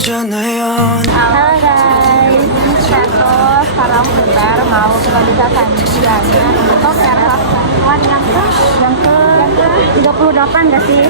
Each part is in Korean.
말해줬나요. Halo guys, ini Kersos. Sekarang sebentar mau ke Desa Sandianya untuk Kersos Keswan yang ke 38 gak sih?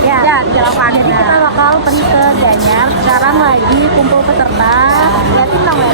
Ya, 38. Jadi kita bakal pergi ke Gianyar. Sekarang lagi kumpul peserta. Liatin dong ya.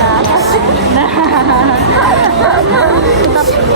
Nah, kita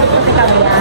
ikuti kami ya.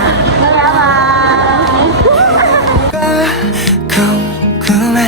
궁금해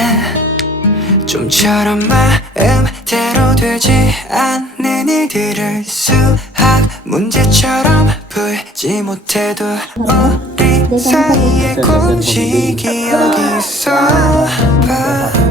좀처럼 마음대로 되지 않는 일들을 수학 문제처럼 풀지 못해도 우리 사이의 공식이 여기 있어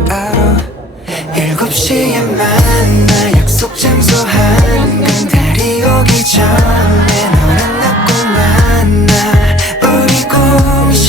바로 7시에 만나 약속 장소 한강 달이 오기 전에 너랑 나 꼭 만나 우리 공식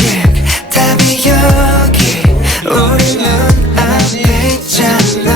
답이 여기 우리 눈앞에 있잖아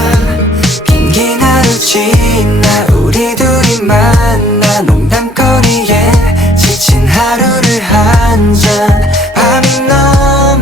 긴 하루 지나 우리 둘이 만나 농담거리에 지친 하루를 한잔 밤이 너무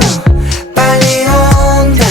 빨리 온다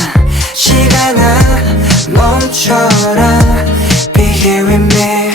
시간아 멈춰라 Be here with me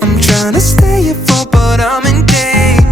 I'm trying to stay here for but I'm in deep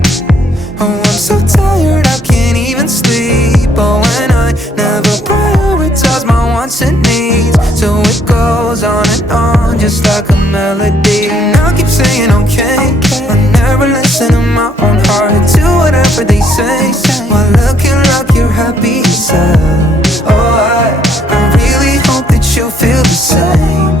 Oh I'm so tired I can't even sleep Oh and I never prioritize my wants and needs So it goes on and on just like a melody And I keep saying okay I never listen to my own heart and do whatever they say While looking like you're happy yourself Oh I really hope that you feel the same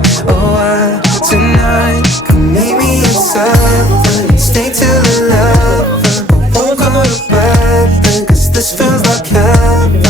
Oh tonight come meet me at 7 Stay till 11 But won't go to bed Cause this feels like heaven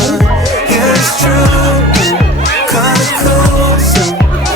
Yeah it's true Kinda cool So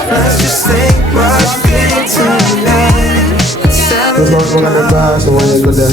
let's just think right here tonight Terus langsung ada semuanya ikut ya.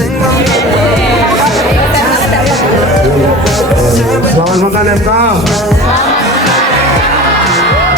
Selamat makan ya kau.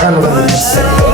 Makan.